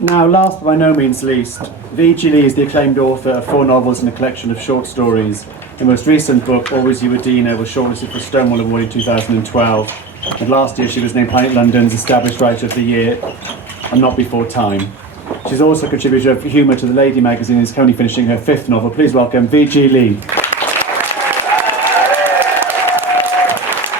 Now, last but by no means least, V.G. Lee is the acclaimed author of 4 novels and a collection of short stories. The most recent book, Always You Were Dina, was shortlisted for Stonewall Award in 2012, and last year she was named Planet London's Established Writer of the Year, and Not Before Time. She's also a contributor of humour to The Lady magazine and is currently finishing her 5th novel. Please welcome V.G. Lee.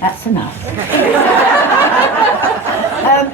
That's enough.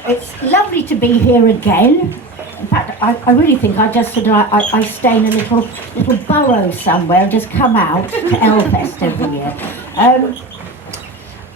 It's lovely to be here again. In fact, I really think I just sort of I stay in a little burrow somewhere and just come out to Elfest every year.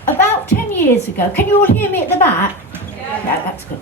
About 10 years ago, can you all hear me at the back? Yeah, that's good.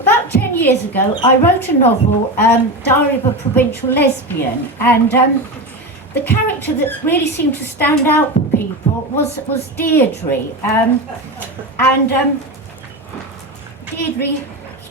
About 10 years ago, I wrote a novel, Diary of a Provincial Lesbian, and the character that really seemed to stand out for people was Deirdre, and Deirdre's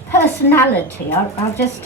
personality, I'll just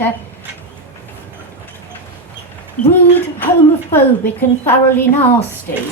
rude, homophobic and thoroughly nasty.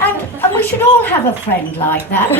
And we should all have a friend like that.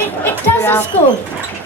It does us good.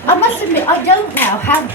I must admit, I don't now have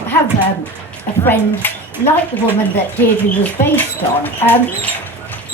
a friend like the woman that Deirdre was based on.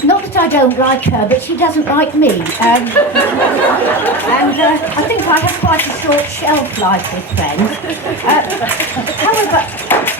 Not that I don't like her, but she doesn't like me. And I think I have quite a short shelf life with friends. However,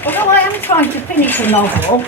although I am trying to finish a novel,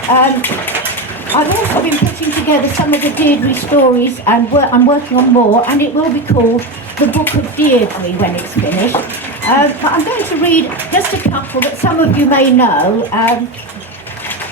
I've also been putting together some of the Deirdre stories, and I'm working on more, and it will be called The Book of Deirdre when it's finished. But I'm going to read just a couple that some of you may know,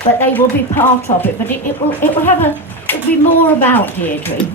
but they will be part of it. But it'll be more about Deirdre.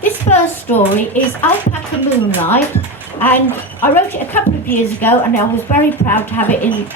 This first story is Alpaca Moonlight, and I wrote it a couple of years ago, and I was very proud to have it in.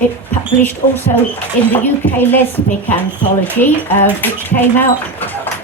It published also in the UK Lesbic Anthology, which came out,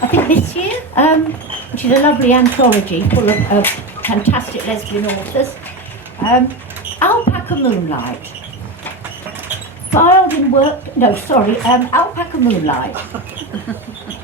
I think, this year, which is a lovely anthology full of fantastic lesbian authors. Alpaca Moonlight. Alpaca Moonlight.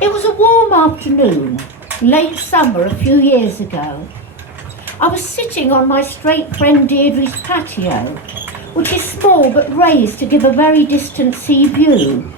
It was a warm afternoon, late summer a few years ago. I was sitting on my straight friend Deirdre's patio, which is small but raised to give a very distant sea view.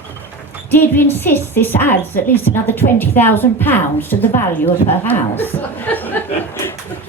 Deirdre insists this adds at least another £20,000 to the value of her house.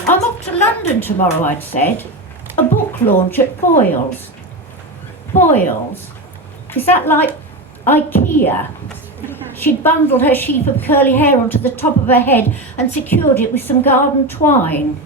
I'm off to London tomorrow, I'd said. A book launch at Foyles. Foyles? Is that like IKEA? She'd bundled her sheaf of curly hair onto the top of her head and secured it with some garden twine.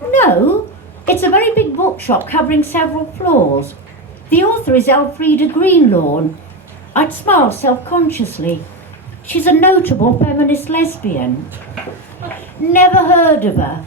No, it's a very big bookshop covering several floors. The author is Elfrida Greenlawn. I'd smiled self-consciously. She's a notable feminist lesbian. Never heard of her.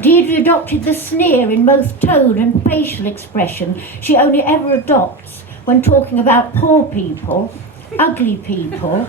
Deirdre adopted the sneer in both tone and facial expression she only ever adopts when talking about poor people, ugly people,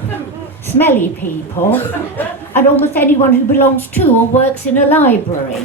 smelly people, and almost anyone who belongs to or works in a library.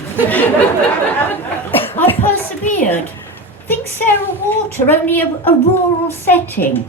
I persevered. Think Sarah Water, only a rural setting.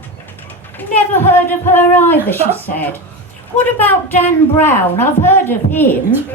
Never heard of her either, she said. What about Dan Brown? I've heard of him.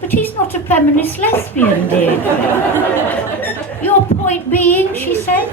But he's not a feminist lesbian, Deirdre. Your point being, she said.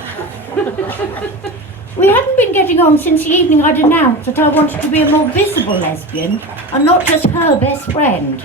We hadn't been getting on since the evening I'd announced that I wanted to be a more visible lesbian and not just her best friend.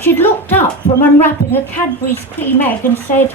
She'd looked up from unwrapping her Cadbury's cream egg and said,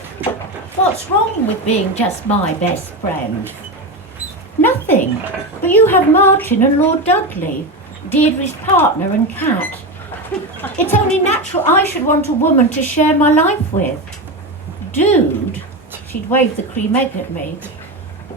"What's wrong with being just my best friend?" "Nothing, but you have Martin and Lord Dudley, Deirdre's partner and cat. It's only natural I should want a woman to share my life with. Dude," she'd waved the cream egg at me,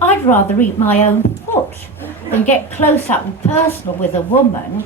"I'd rather eat my own foot than get close up and personal with a woman."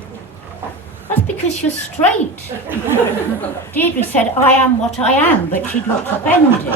"That's because you're straight." Deirdre said, "I am what I am," but she'd looked offended.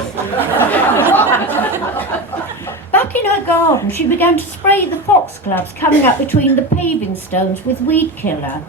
Back in her garden, she began to spray the foxgloves coming up between the paving stones with weed killer.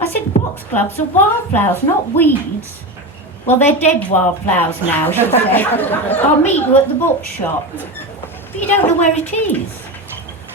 I said, "Foxgloves are wildflowers, not weeds." "Well, they're dead wildflowers now," she said. "I'll meet you at the bookshop." "But you don't know where it is."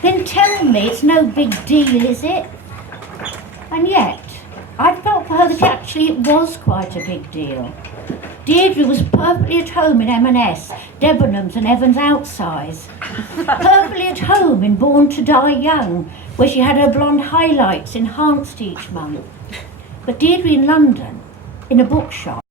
Then tell me it's no big deal, is it? And yet, I felt for her that actually it was quite a big deal. Deirdre was perfectly at home in M&S, Debenhams and Evans Outsize. Perfectly at home in Born to Die Young, where she had her blonde highlights enhanced each month. But Deirdre in London, in a bookshop,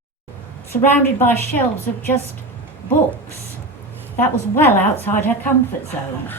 surrounded by shelves of just books, that was well outside her comfort zone.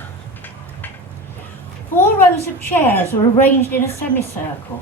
4 rows of chairs were arranged in a semicircle.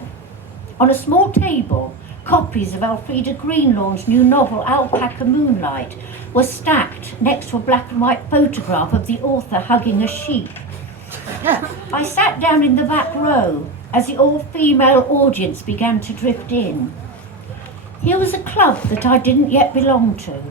On a small table, copies of Elfrida Greenlawn's new novel Alpaca Moonlight were stacked next to a black and white photograph of the author hugging a sheep. I sat down in the back row as the all-female audience began to drift in. Here was a club that I didn't yet belong to.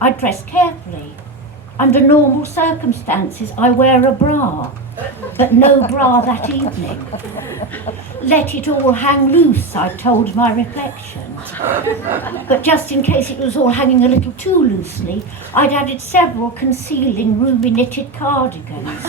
I dressed carefully. Under normal circumstances, I wear a bra, but no bra that evening. Let it all hang loose, I told my reflection. But just in case it was all hanging a little too loosely, I'd added several concealing ruby knitted cardigans.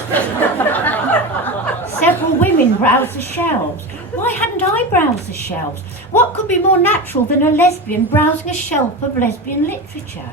Several women browsed the shelves. Why hadn't I browsed the shelves? What could be more natural than a lesbian browsing a shelf of lesbian literature?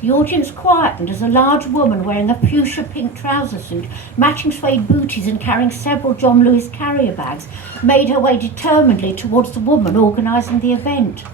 The audience quietened as a large woman wearing a fuchsia pink trouser suit, matching suede booties and carrying several John Lewis carrier bags made her way determinedly towards the woman organising the event.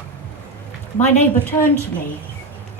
My neighbour turned to me.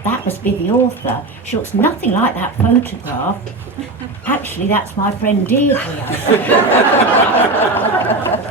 That must be the author. She looks nothing like that photograph. Actually, that's my friend Deirdre, I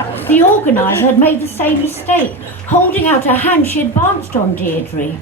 said. The organiser had made the same mistake. Holding out her hand, she advanced on Deirdre.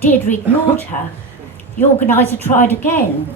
Deirdre ignored her. The organiser tried again.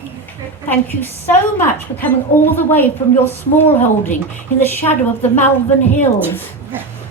Thank you so much for coming all the way from your small holding in the shadow of the Malvern Hills.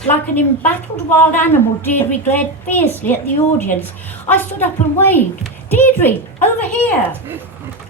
Like an embattled wild animal, Deirdre glared fiercely at the audience. I stood up and waved. Deirdre, over here!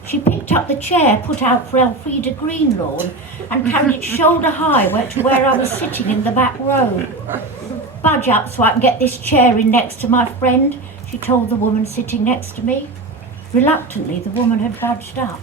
She picked up the chair put out for Elfrida Greenlawn and carried it shoulder high to where I was sitting in the back row. Budge up so I can get this chair in next to my friend, she told the woman sitting next to me. Reluctantly, the woman had budged up.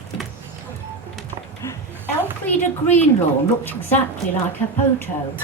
Elfrida Greenlawn looked exactly like her photo.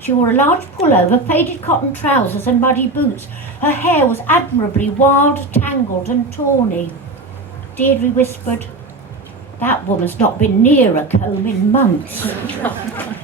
She wore a large pullover, faded cotton trousers and muddy boots. Her hair was admirably wild, tangled and tawny. Deirdre whispered, "That woman's not been near a comb in months."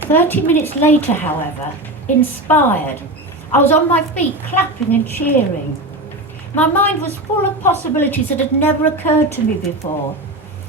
30 minutes later, however, inspired, I was on my feet clapping and cheering. My mind was full of possibilities that had never occurred to me before.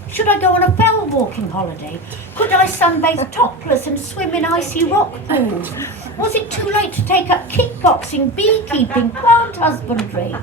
Should I go on a fell walking holiday? Could I sunbathe topless and swim in icy rock pools? Was it too late to take up kickboxing, beekeeping, plant husbandry?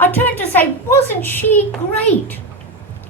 I turned to say, wasn't she great?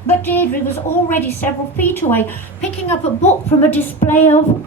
But Deirdre was already several feet away, picking up a book from a display of...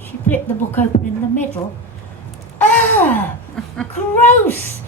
She flipped the book open in the middle. Ah, gross!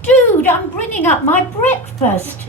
Dude, I'm bringing up my breakfast.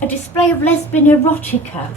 A display of lesbian erotica.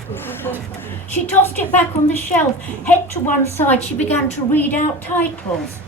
She tossed it back on the shelf. Head to one side, she began to read out titles.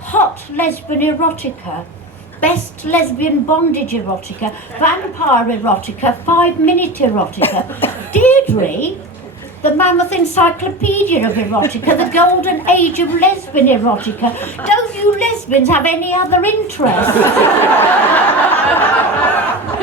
Hot lesbian erotica. Best lesbian bondage erotica. Vampire erotica. 5-minute erotica. Deirdre, the mammoth encyclopedia of erotica. The golden age of lesbian erotica. Don't you lesbians have any other interests?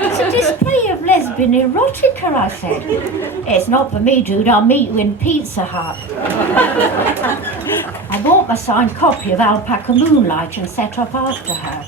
It's a display of lesbian erotica, I said. It's not for me, dude. I'll meet you in Pizza Hut. I bought my signed copy of Alpaca Moonlight and set off after her.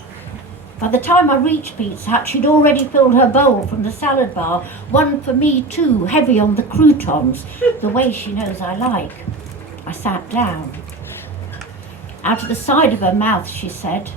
By the time I reached Pizza Hut, she'd already filled her bowl from the salad bar. One for me too, heavy on the croutons, the way she knows I like. I sat down. Out of the side of her mouth, she said,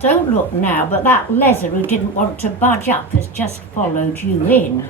"Don't look now, but that leser who didn't want to budge up has just followed you in."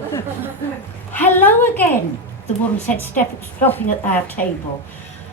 "Hello again," the woman said, stopping at our table.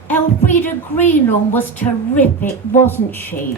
"Elfrida Greenlawn was terrific, wasn't she?"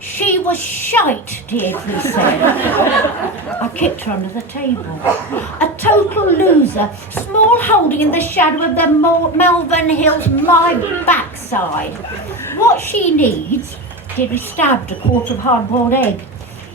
"She was shite," Deirdre said. I kicked her under the table. "A total loser, small holding in the shadow of the Malvern Hills, my backside. What she needs," Deirdre stabbed a quarter of hard-boiled egg,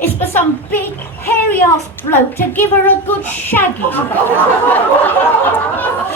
"is for some big, hairy-ass bloke to give her a good shagging."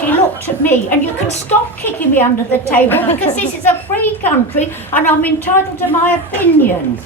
She looked at me, and you can stop kicking me under the table because this is a free country and I'm entitled to my opinion.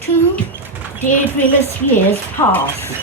2 Deirdre-less years passed.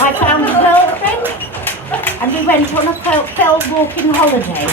I found a girlfriend and we went on a fell walking holiday,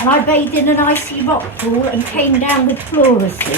and I bathed in an icy rock pool and came down with pleurisy.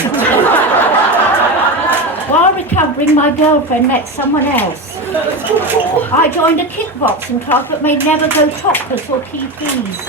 While recovering, my girlfriend met someone else. I joined a kickboxing club but may never go topless or keep these.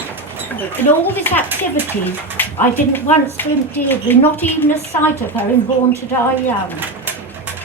In all these activities, I didn't once glimpse Deirdre, not even a sight of her in Born to Die Young.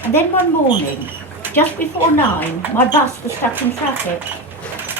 And then one morning, just before 9, my bus was stuck in traffic.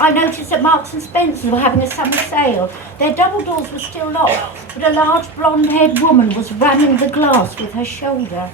I noticed that Marks and Spencer's were having a summer sale. Their double doors were still locked, but a large blonde-haired woman was ramming the glass with her shoulder.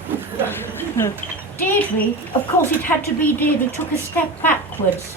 Deirdre, of course it had to be Deirdre, took a step backwards.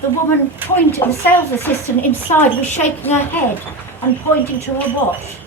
The woman pointed, the sales assistant inside was shaking her head and pointing to her watch.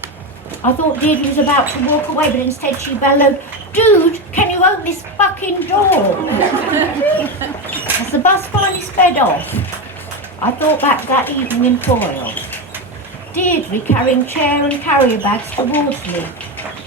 I thought Deirdre was about to walk away, but instead she bellowed, "Dude, can you open this fucking door?" As the bus finally sped off, I thought back that evening in Foyle. Deirdre carrying chair and carrier bags towards me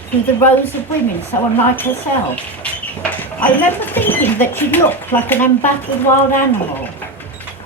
through the rows of women so unlike herself. I remember thinking that she looked like an embattled wild animal.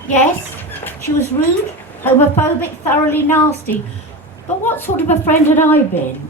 Yes, she was rude, homophobic, thoroughly nasty, but what sort of a friend had I been?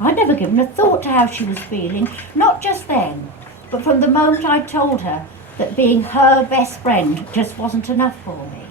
I'd never given a thought to how she was feeling, not just then, but from the moment I told her that being her best friend just wasn't enough for me.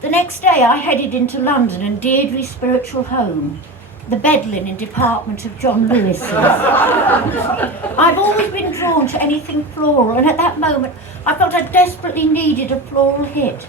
The next day I headed into London and Deirdre's spiritual home, the bed linen department of John Lewis's. I've always been drawn to anything floral, and at that moment I felt I desperately needed a floral hit.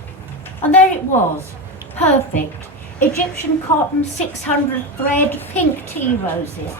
And there it was, perfect. Egyptian cotton, 600 thread, pink tea roses.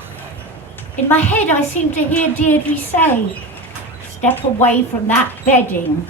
In my head I seemed to hear Deirdre say, "Step away from that bedding."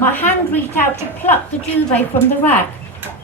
My hand reached out to pluck the duvet from the rack.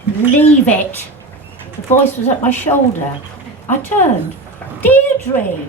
"Leave it." The voice was at my shoulder. I turned. "Deirdre!"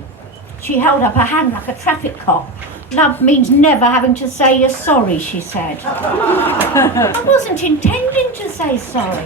She held up her hand like a traffic cop. "Love means never having to say you're sorry," she said. I wasn't intending to say sorry.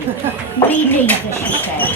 "Me neither," she said.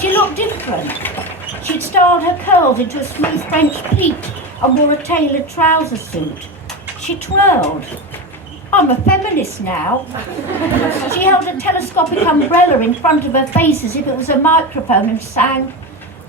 She looked different. She'd styled her curls into a smooth French pleat and wore a tailored trouser suit. She twirled. "I'm a feminist now." She held a telescopic umbrella in front of her face as if it was a microphone and sang,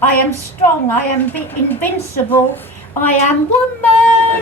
"I am strong, I am invincible, I am woman."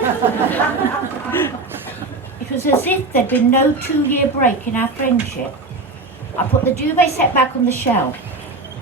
It was as if there'd been no 2-year break in our friendship. I put the duvet set back on the shelf.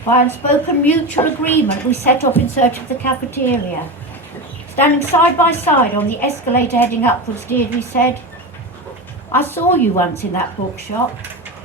By unspoken mutual agreement, we set off in search of the cafeteria. Standing side by side on the escalator heading upwards, Deirdre said, "I saw you once in that bookshop.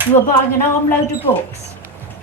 You were buying an armload of books.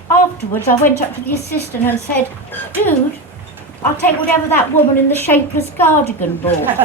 Afterwards, I went up to the assistant and said, 'Dude, I'll take whatever that woman in the shapeless cardigan bought.'"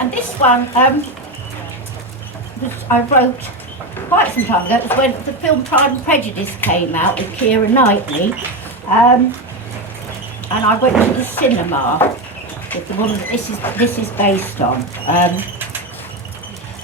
And this one, I wrote quite some time ago. It was when the film Pride and Prejudice came out with Keira Knightley, and I went to the cinema with the woman that this is based on.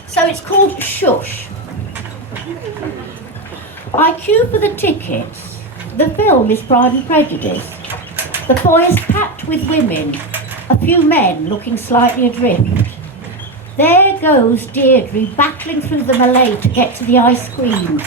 So it's called Shush. I queue for the tickets. The film is Pride and Prejudice. The foyer's packed with women, a few men looking slightly adrift. There goes Deirdre battling through the melee to get to the ice creams.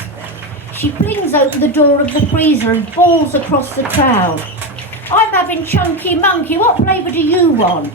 She flings open the door of the freezer and falls across the crowd. "I'm having Chunky Monkey, what flavour do you want?"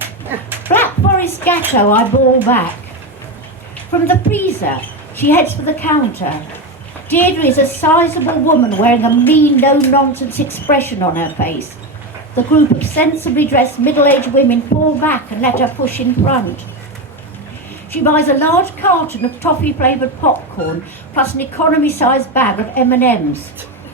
"Black Forest Gatto," I bawl back. From the freezer, she heads for the counter. Deirdre is a sizable woman wearing a mean, no-nonsense expression on her face. The group of sensibly dressed middle-aged women fall back and let her push in front. She buys a large carton of toffee-flavoured popcorn plus an economy-sized bag of M&Ms.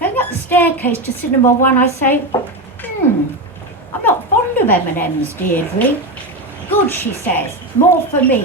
Going up the staircase to Cinema 1, I say, I'm not fond of M&Ms, Deirdre." Good, she says. More for me.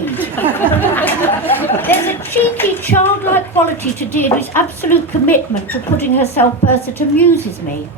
There's a cheeky, childlike quality to Deirdre's absolute commitment to putting herself first that amuses me.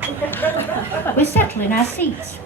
We're settling our seats.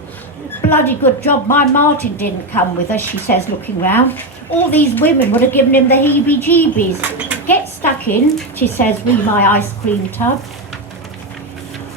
Bloody good job my Martin didn't come with us, she says, looking round. All these women would have given him the heebie-jeebies. Get stuck in, she says, re my ice cream tub.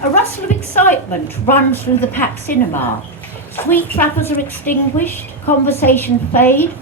A rustle of excitement runs through the packed cinema. Sweet trappers are extinguished, conversation fade.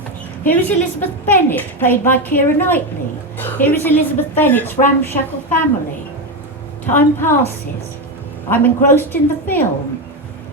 Here is Elizabeth Bennet, played by Keira Knightley. Here is Elizabeth Bennet's ramshackle family. Time passes. I'm engrossed in the film,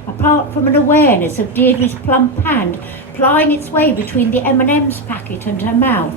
apart from an awareness of Deirdre's plump hand plying its way between the M&M's packet and her mouth.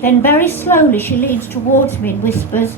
Then very slowly she leans towards me and whispers,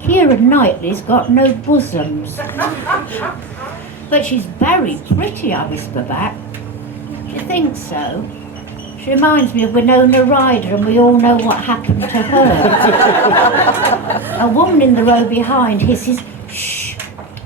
Keira Knightley's got no bosoms. But she's very pretty, I whisper back. Do you think so? She reminds me of Winona Ryder, and we all know what happened to her. A woman in the row behind hisses, shh,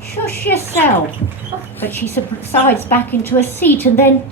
shush yourself. But she subsides back into a seat, and then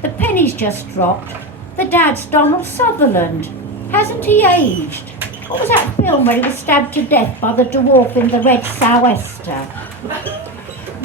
the penny's just dropped. The dad's Donald Sutherland. Hasn't he aged? What was that film where he was stabbed to death by the dwarf in the red sou'wester?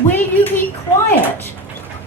Will you be quiet?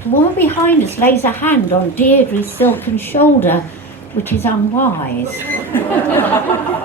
The woman behind us lays a hand on Deirdre's silken shoulder, which is unwise.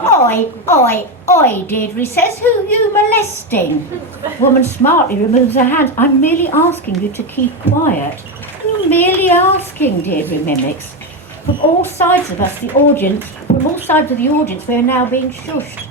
Oi, oi, oi, Deirdre says, who you molesting? The woman smartly removes her hand. I'm merely asking you to keep quiet. I'm merely asking, Deirdre mimics. From all sides of the audience, we are now being shushed.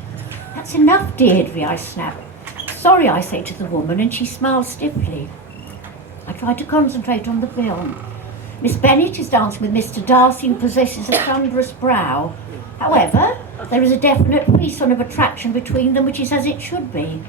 That's enough, Deirdre, I snap. Sorry, I say to the woman, and she smiles stiffly. I try to concentrate on the film. Miss Bennet is dancing with Mr. Darcy, who possesses a thunderous brow. However, there is a definite frisson of attraction between them, which is as it should be.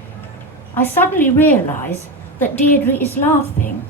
I suddenly realise that Deirdre is laughing.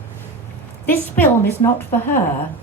This film is not for her.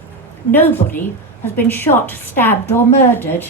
Nobody has been shot, stabbed or murdered,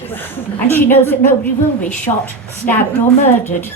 and she knows that nobody will be shot, stabbed or murdered.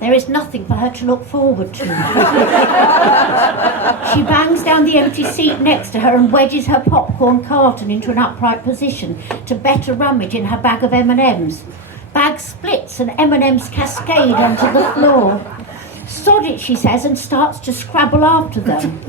There is nothing for her to look forward to. She bangs down the empty seat next to her and wedges her popcorn carton into an upright position to better rummage in her bag of M&Ms. Bag splits and M&Ms cascade onto the floor. Sod it, she says, and starts to scrabble after them.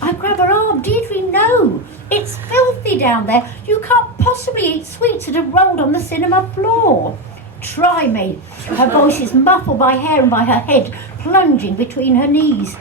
I grab her arm. Deirdre, no! It's filthy down there. You can't possibly eat sweets that have rolled on the cinema floor. Try me. Her voice is muffled by hair and by her head plunging between her knees.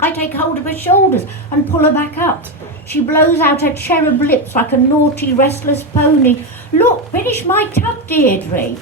I take hold of her shoulders and pull her back up. She blows out her cherub lips like a naughty, restless pony. Look, finish my tub, Deirdre.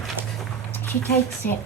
She takes it.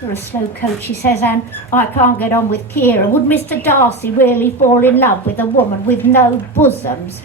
You're a slow coach, she says, and I can't get on with Keira. Would Mr. Darcy really fall in love with a woman with no bosoms?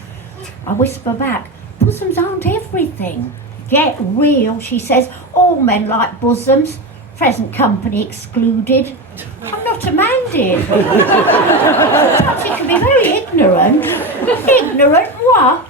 I whisper back, bosoms aren't everything. Get real, she says. All men like bosoms, present company excluded. I'm not a man, Deirdre. Sometimes you can be very ignorant. Ignorant what?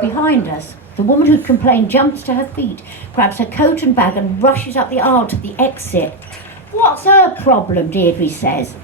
Behind us, the woman who complained jumps to her feet, grabs her coat and bag and rushes up the aisle to the exit. What's her problem, Deirdre says.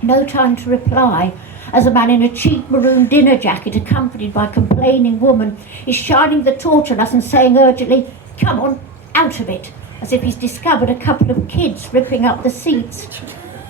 No time to reply, as a man in a cheap maroon dinner jacket, accompanied by a complaining woman, is shining the torch at us and saying urgently, come on, out of it, as if he's discovered a couple of kids ripping up the seats.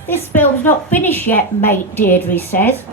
This film's not finished yet, mate, Deirdre says.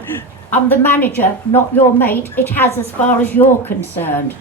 I'm the manager, not your mate. It has as far as you're concerned.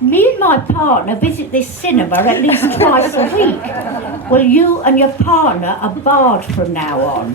Me and my partner visit this cinema at least twice a week. Well, you and your partner are barred from now on.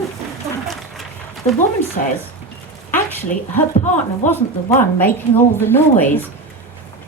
The woman says, actually, her partner wasn't the one making all the noise.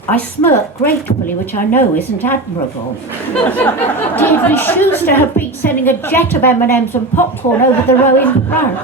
I smirk gratefully, which I know isn't admirable. Deirdre shoots to her feet, sending a jet of M&Ms and popcorn over the row in front.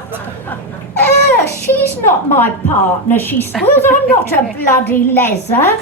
She's not my partner, she squeals. I'm not a bloody leather.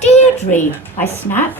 Deirdre, I snap.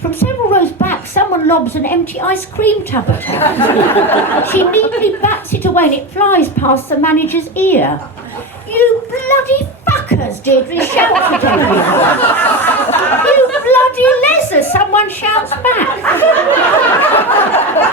From several rows back, someone lobs an empty ice cream tub at her. She neatly bats it away and it flies past the manager's ear. You bloody fuckers, Deirdre shouts at everyone. You bloody leather, someone shouts back.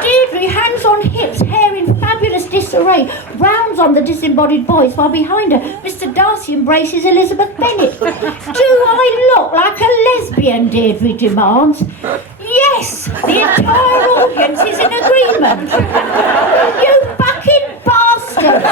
Deirdre, hands on hips, hair in fabulous disarray, rounds on the disembodied voice, while behind her, Mr. Darcy Darcy embraces Elizabeth Bennet. Do I look like a lesbian, Deirdre demands. Yes, the entire audience is in agreement. You fucking bastards!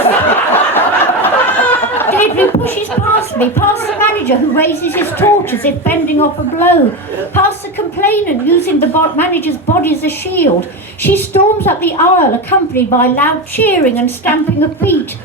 Deirdre pushes past me, past the manager who raises his torch as if fending off a blow, past the complainant using the manager's body as a shield. She storms up the aisle accompanied by loud cheering and stamping of feet.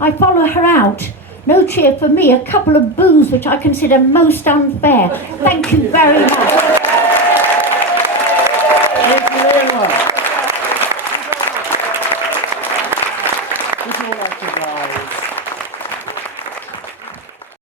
I follow her out. No cheer for me, a couple of boos which I consider most unfair. Thank you very much.